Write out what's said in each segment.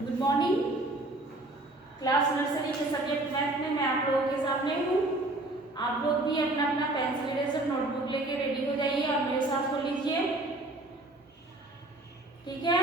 Good morning. Class nursery के subject math में मैं आप लोगों के सामने हूँ। आप लोग भी अपना अपना पेंसिल इरेजर नोटबुक लेके रेडी हो जाइए और मेरे साथ हो लीजिए, ठीक है।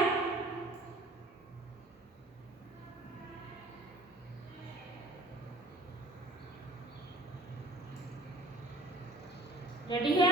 रेडी है?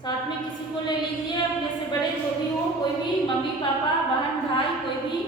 साथ में किसी को ले लीजिए, अपने से बड़े जो भी हो, कोई भी मम्मी पापा बहन भाई कोई भी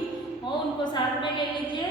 हो उनको साथ में ले लीजिए,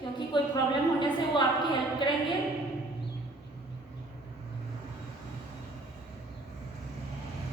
क्योंकि कोई प्रॉब्लम होने से वो आपकी हेल्प करेंगे।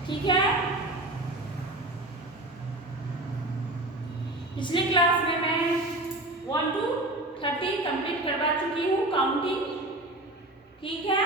ठीक है। पिछली क्लास में मैं 1 to 30 कंप्लीट करवा चुकी हूँ काउंटिंग, ठीक है।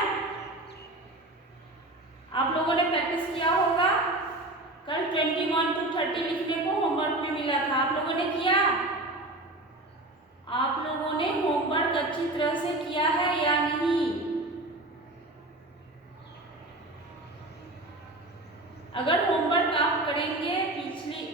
आप लोगों ने प्रैक्टिस किया होगा। कल 21 to 30 लिखने को होमवर्क में मिला था, आप लोगों ने किया? आप लोगों ने होमवर्क अच्छी तरह से किया है या नहीं? अगर होमवर्क आप करेंगे,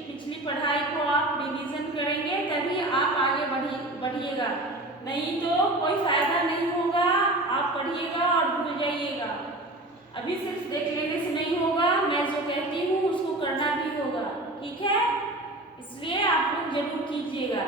पिछली पढ़ाई को आप रिवीजन करेंगे, तभी आप आगे बढ़िएगा, नहीं तो कोई फायदा नहीं होगा। आप पढ़िएगा और भूल जाइएगा। अभी सिर्फ देख लेने से नहीं होगा, मैं जो कहती हूँ उसको करना भी होगा, ठीक है। इसलिए आप लोग जरूर कीजिएगा।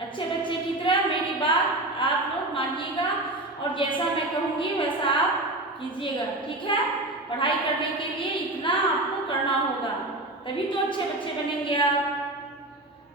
अच्छे बच्चे की तरह मेरी बात आप लोग मानिएगा और जैसा मैं कहूँगी वैसा आप कीजिएगा, ठीक है। पढ़ाई करने के लिए इतना आपको करना होगा, तभी तो अच्छे बच्चे बनेंगे आप।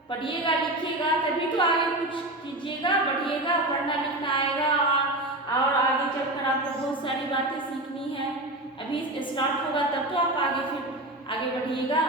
पढ़िएगा लिखिएगा तभी तो आगे कुछ कीजिएगा, बढ़िएगा, पढ़ना लिखना आएगा और आगे चलकर आपको बहुत सारी बातें सीखनी है। अभी स्टार्ट होगा तब तो आप आगे बढ़िएगा,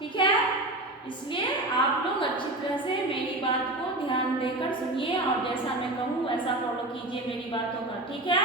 ठीक है। इसलिए आप लोग अच्छी तरह से मेरी बात को ध्यान देकर सुनिए और जैसा मैं कहूँ वैसा फॉलो कीजिए मेरी बातों का, ठीक है।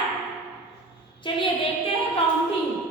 चलिए देखते हैं काउंटिंग।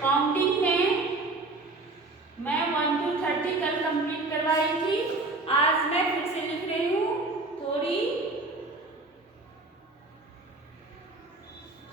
काउंटिंग में मैं 1 to 30 कल कंप्लीट करवाई थी। आज मैं फिर से लिख रही हूँ,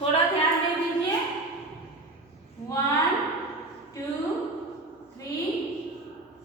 थोड़ा ध्यान दे दीजिए। 1 2 3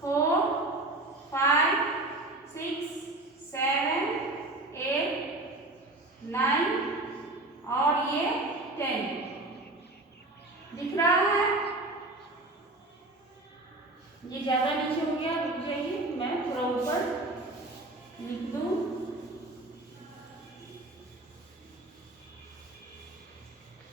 4 5 6 7 8 9 और ये 10 दिख रहा है। ये ज्यादा नीचे हो गया, रुक जाइए, मैं थोड़ा ऊपर लिख दूं।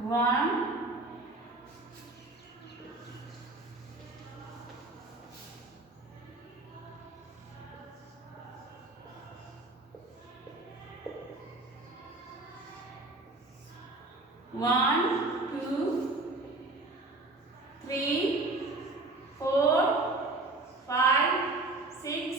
वन वन 2 3 4 5 6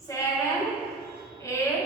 7 8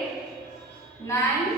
9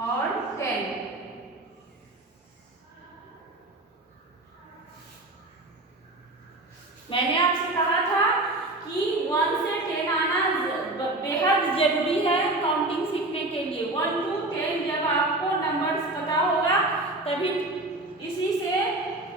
और 10। मैंने आपसे कहा था कि 1 से 10 आना बेहद जरूरी है काउंटिंग सीखने के लिए। 1 to 10 जब आपको नंबर्स पता होगा तभी इसी से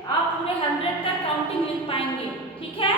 आप पूरे 100 तक काउंटिंग लिख पाएंगे, ठीक है।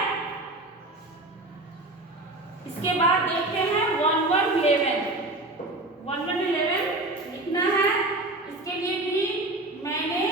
इसके बाद देखते हैं 1 1 11 लिखना है। इसके लिए भी मैंने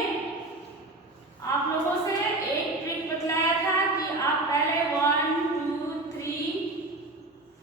आप लोगों से एक ट्रिक बतलाया था कि आप पहले 1 2 3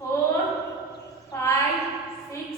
4 5 6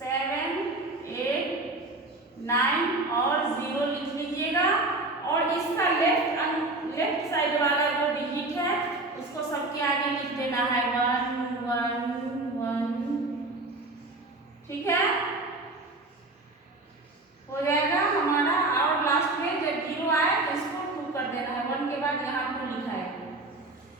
7 8 9 और 0 लिख लीजिएगा और इसका लेफ्ट साइड वाला जो डिजिट है उसको सबके आगे लिख देना है 1 1 1, ठीक है।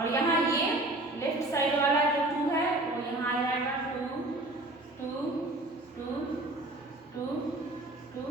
और यहाँ ये लेफ्ट साइड वाला जो 2 है वो यहाँ आ जाएगा 2 2 2 2 2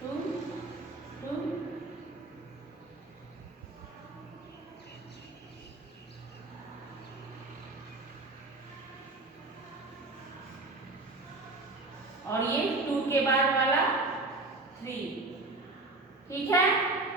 2 2 और ये 2 के बाद वाला 3। ठीक है,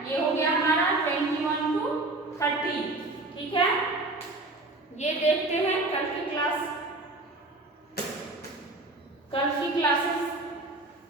ये हो गया हमारा 21 to 30। ठीक है, ये देखते हैं कल की क्लासेस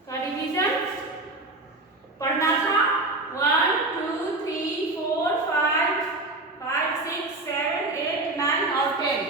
का रिवीजन पढ़ना था। 1 2 3 4 5 5 6 7 8 9 और 10।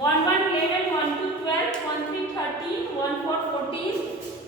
1 1 11 1 2 12 1 3 13 1 4 14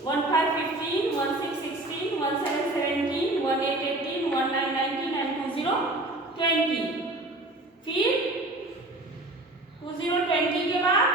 1 5 15 1 6 16 1 7 17 1 8 18 1 9 19 and 2 0 20। फिर 2 0 20 के बाद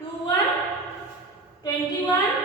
2 1 21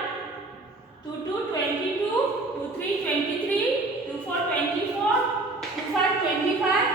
2 2 22 2 3 23 2 4 24 2 5 25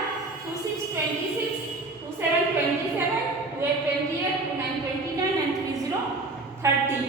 2 6 26 2 7 27 2 8 28 2 9 29 and 3 0 30।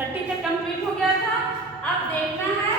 30 तक कंप्लीट हो गया था। अब देखना है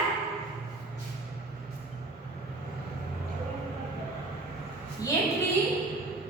ये 3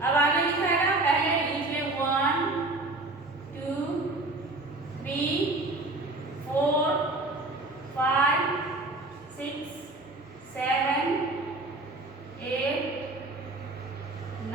अब आगे लिखाएगा। पहले लिख ले 1 2 3 4 5 6 7 8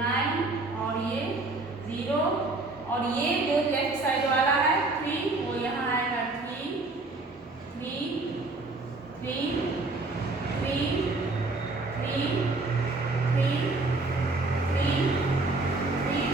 9 और ये 0 और ये जो लेफ्ट साइड वाला है 3 वो यहाँ आएगा 3 3 3 3 3 3 3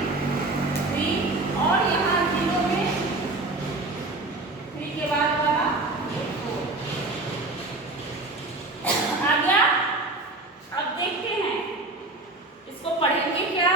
3 और यहाँ 0 में 3 के बाद वाला 4 आ गया। अब देखते हैं इसको पढ़ेंगे क्या।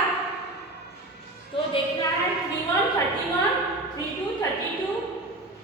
तो देखना है 3 1 31 3 2 32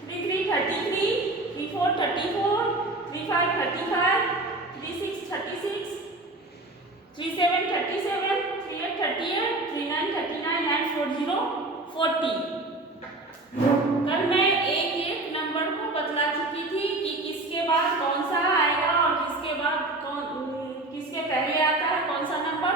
3 3 33 3 4 34 3 5 35 3 6 36 3 7 37 3 8 38 3 9 39 and 4 0 40। कल मैं एक नंबर को बतला चुकी थी कि किसके बाद कौन सा आएगा और किसके बाद किसके पहले आता है कौन सा नंबर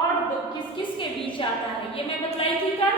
और किस किस के बीच आता है, ये मैं बतलाई थी कल।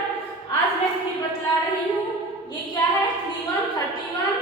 आज मैं फिर बतला रही हूँ। ये क्या है 31 31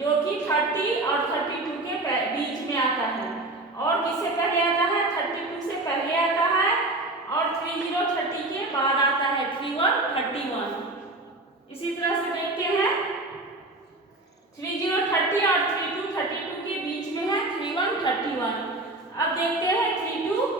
जो कि 30 और 32 के बीच में आता है और किससे पहले आता है 32 से पहले आता है और 30 30 के बाद आता है 31 31। इसी तरह से देखते हैं 30 30 और 32 32 के बीच में है 31 31। अब देखते हैं 32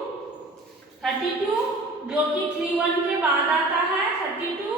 32 जो कि 31 के बाद आता है 32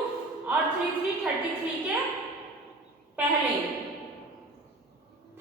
और 33 33 के पहले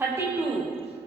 32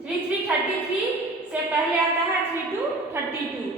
33 33 से पहले आता है 32 32।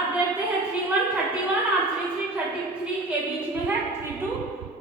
अब देखते हैं 31 31 और 33 33 के बीच में है 32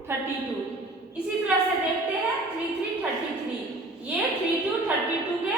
32। इसी तरह से देखते हैं 33 33 ये 32 32 के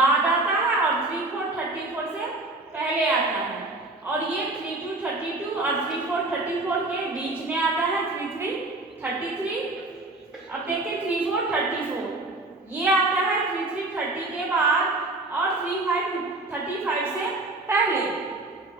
बाद आता है और 34 34 से पहले आता है और ये 32 32 और 34 34 के बीच में आता है 33 33। अब देखते 34 34 ये आता है 33 30 के बाद और 35 35 से पहले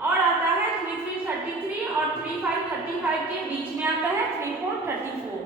और आता है 33 33 और 35 35 के बीच में आता है 34 34।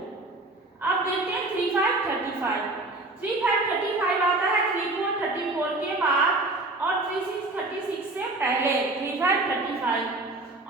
अब देखते हैं 35 35 35 35 आता है 34 34 के बाद और 36 36 से पहले 35 35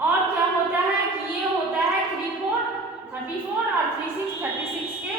और क्या होता है कि ये होता है 34 34 और 36 36 के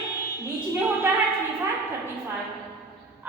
बीच में होता है 35 35।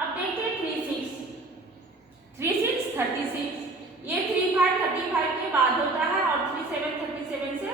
अब देखते हैं 36 36 36 ये 35 35 के बाद होता है और 37 37 से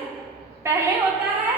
पहले होता है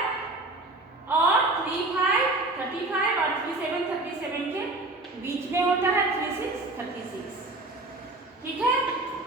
और 35 35 और 37 37 के बीच में होता है 36 36। ठीक है,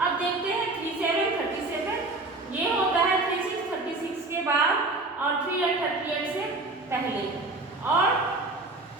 अब देखते हैं 37 37 ये होता है 36 36 के बाद और 38 38 से पहले और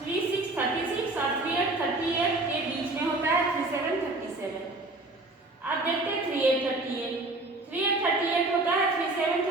36 36 और 38 38 के बीच में होता है 37 37। अब देखते हैं 38 38 38 38 होता है 37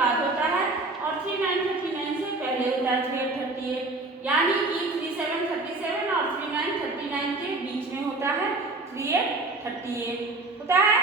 बाद होता है और 3939 से पहले होता है 3838, यानी कि 3737 और 3939 के बीच में होता है 3838 होता है।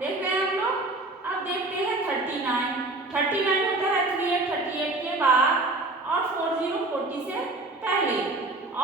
देख रहे हैं हम लोग। अब देखते हैं 39 होता है 3838 के बाद और 4040 से पहले,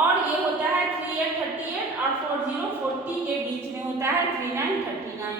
और ये होता है 3838 और 4040 के बीच में होता है 3939।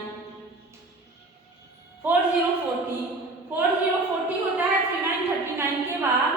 4040 होता है 3939 के बाद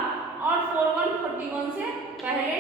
और 4141 से पहले,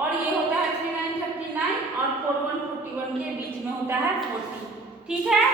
और ये होता है 3939 और 4141 के बीच में होता है 40। ठीक है,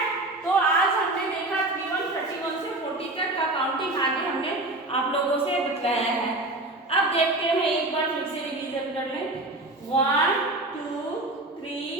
तो आज हमने देखा 3131 से 40 तक का काउंटिंग आगे हमने आप लोगों से बताया है। अब देखते हैं, एक बार फिर से रिवीजन कर लें। 1 2 3,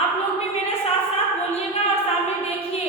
आप लोग भी मेरे साथ साथ बोलिएगा और सामने देखिए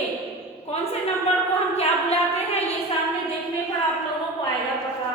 कौन से नंबर को हम क्या बुलाते हैं, ये सामने देखने पर आप लोगों को आएगा पता।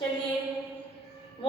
चलिए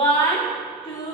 1 2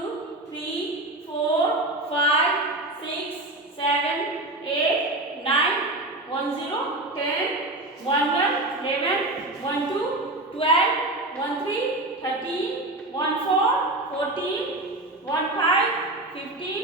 3 4 5 6 7 8 9 10 10 11 11 12 12 13 13 14 14 15 15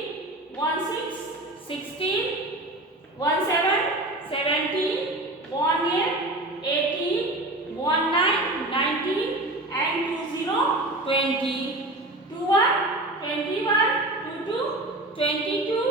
16 16 17 17 18 18 19 19 and 20 20 21 21 22 22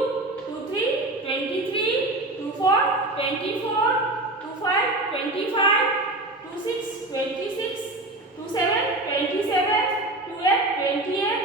23 23 24 24 25 25 26 26 27 27 28 28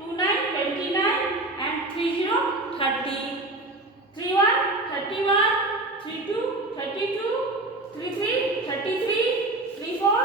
29 29 and 30 30 31 31 32 32 33 33 34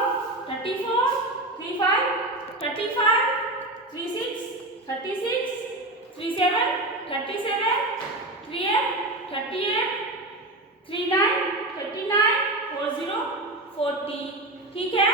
34 35 35 36 36 37 37 38 38 39 39 40 40। ठीक है,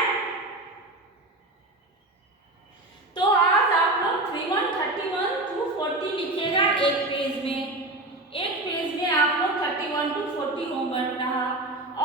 तो आज आप लोग 31 to 40 लिखिएगा एक पेज में। एक पेज में आप लोग 31 to 40 होमवर्क रहा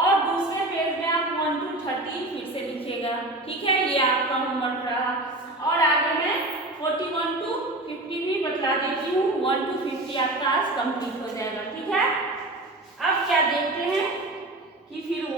और दूसरे पेज में आप 1 to 30 फिर से लिखिएगा। ठीक है, ये आपका होमवर्क रहा। और आगे मैं 41 to 50 भी बता देती हूँ। 1 to 50 आपका आज कंप्लीट हो जाएगा। ठीक है, अब क्या देखते हैं कि फिर 1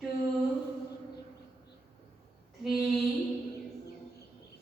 2 3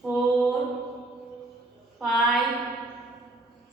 4 5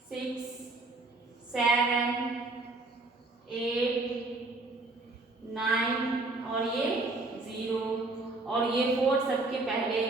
6 7 8 9 और ये 0 और ये 4 सबके पहले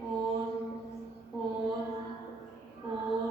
4 4 4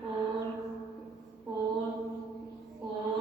4 4 4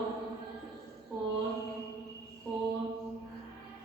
4 4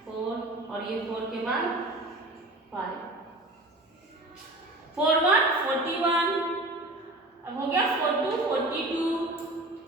4 और ये 4 के बाद 5 4 1 41, अब हो गया 4 2 42,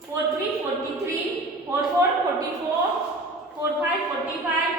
4 3 43, 4 4 44, 4 5 45,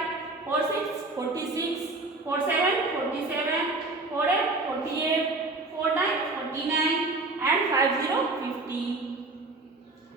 4 6 46, 4 7 47, 4 8 48, 4 9 49 and 50 50।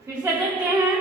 फिर से देखते हैं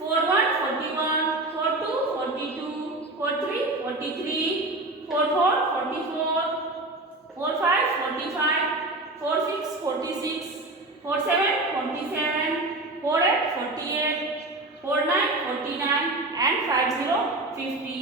4 1 41, 4 2 42, 4 3 43, 4 4 44, 4 5 45, 4 6 46, 4 7 47, 4 8 48, 4 9 49 and 50 50।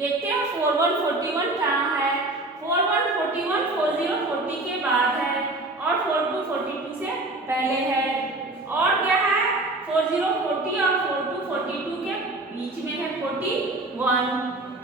देखते हैं 4 1 41 कहाँ है। 4 1 41 40 40 के बाद है और 4 2 42 से पहले है, और क्या है 40 40 और 4 2 42 के बीच में है 41।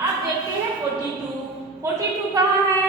अब देखते हैं 42 42 कहाँ है,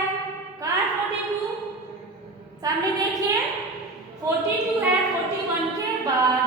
कहाँ है 42, सामने देखिए 42 है 41 के बाद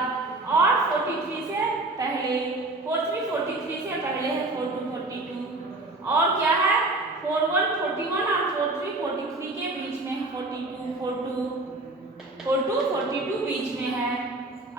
और 43 से पहले, 43 43 से पहले है 4 2 42, और क्या है 4 1 41 और 4 3 43 के बीच में है 42 4 2 42 बीच में है।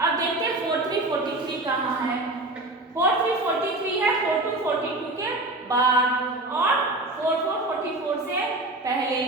अब देखते हैं 4 3 43 कहाँ है। 4 3 43 है 4 2 42 के बाद और 4 4 44 से पहले,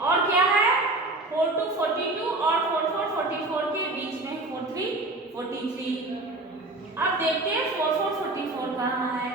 और क्या है 4 2 42 और 4 4 44 के बीच में 4 3 43। अब देखते हैं 4 4 44 कहाँ है।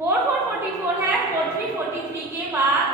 4 4 44 है, 4 3 43 के बाद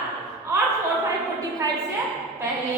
और 4 5 45 से पहले।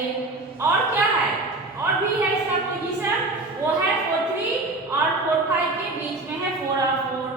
और क्या है, और भी है इसका पोजीशन, वो है 4 3 और 4 5 के बीच में है 4 और 4,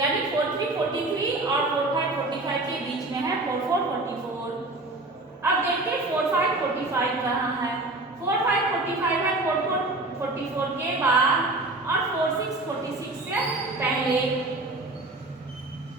यानी 4 3 43 और 4 5 45 के बीच में है 4 4 44। अब देखते हैं 4 5 45 कहाँ है। 4 5 45 है 4 4 44 के बाद और 4 6 46 से पहले,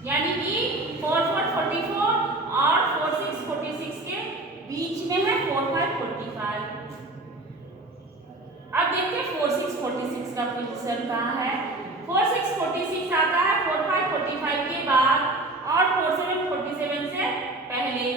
यानी कि 4 4 44 और 4 6 46 के बीच में है 4 5 45। अब देखते हैं 4 6 46 का पोजीशन कहाँ है। 4 6 46 आता है 4 5 45 के बाद और 4 7 47 से पहले,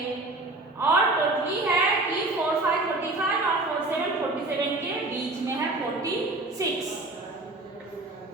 और टोटली है कि 4 5 45 और 4 7 47 के बीच में है 46।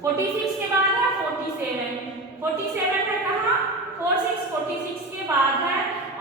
46 के बाद है 47, 47 है कहाँ, 4 6 46 के बाद है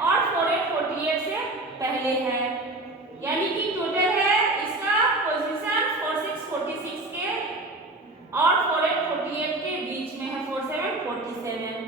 और 4 8 48 से पहले है, यानी कि टोटल है इसका पोजीशन 4 6 46 के और 4 8 48 के बीच में है 4 7 47।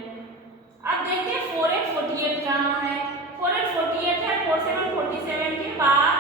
अब देखते हैं 4 8 48 कहाँ है। 4 8 48 है 4 7 47 के बाद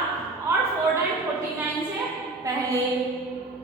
और 4 9 49 से पहले,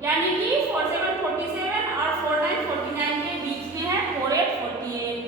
यानी कि 4 7 47 और 4 9 49 के बीच में है 4 8 48।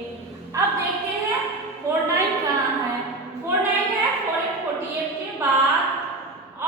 अब देखते हैं 4 9 कहाँ है। 4 9 है 4 8 48 के बाद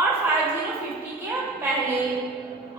और 5 0 50 के पहले,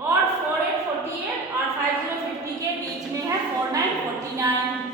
और 4 8 48 और 5 0 50 के बीच में है 4 9 49।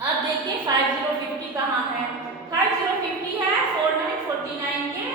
अब देखिए 5 0 50 कहाँ है। 5 0 50 है 4 9 49 के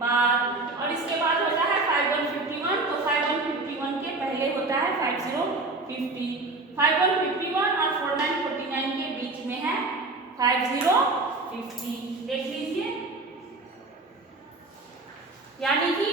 बाद, और इसके बाद होता है 5 1 51, तो 5 1 51 के पहले होता है 5 0 50। 5 1 51 और 4 9 49 के बीच में है 5 0 50। देख लीजिए, यानी कि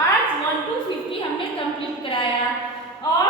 आज 1 to 50 हमने कंप्लीट कराया, और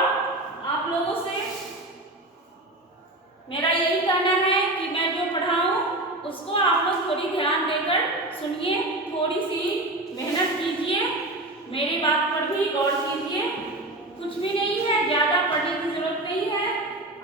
आप लोगों से मेरा यही कहना है कि मैं जो पढ़ाऊं उसको आप लोग थोड़ी ध्यान देकर सुनिए, थोड़ी सी मेहनत कीजिए, मेरी बात पर भी गौर कीजिए। कुछ भी नहीं है, ज़्यादा पढ़ने की जरूरत नहीं है,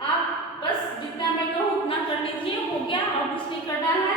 आप बस जितना मैं कहूँ उतना कर लीजिए, हो गया, और कुछ नहीं करना है।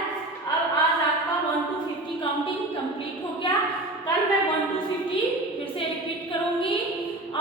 अब आज आपका 1 to 50 काउंटिंग कंप्लीट हो गया। कल मैं 1 to 50 फिर से रिपीट करूँगी,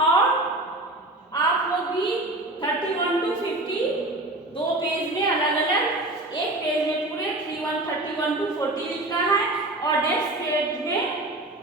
और आप लोग भी 31 to 50 दो पेज में अलग अलग, एक पेज में पूरे 31 to 40 लिखना है, और नेक्स्ट पेज में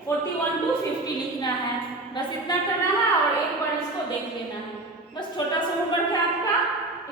41 to 50 लिखना है। बस इतना करना है, और एक बार इसको देख लेना है। बस छोटा सा होमवर्क है आपका,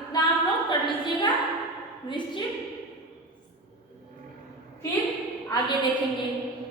इतना आप लोग कर लीजिएगा निश्चित, फिर आगे देखेंगे।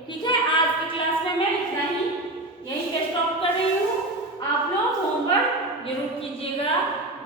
ठीक है, आज की क्लास में मैं इतना ही यहीं पे स्टॉप कर रही हूँ। आप लोग होमवर्क जरूर कीजिएगा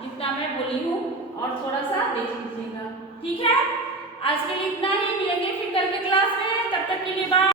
जितना मैं बोली हूँ, और थोड़ा सा देख लीजिएगा। ठीक है, आज के लिए इतना ही, मिलेंगे फिर कल के क्लास में, तब तक के लिए बाय।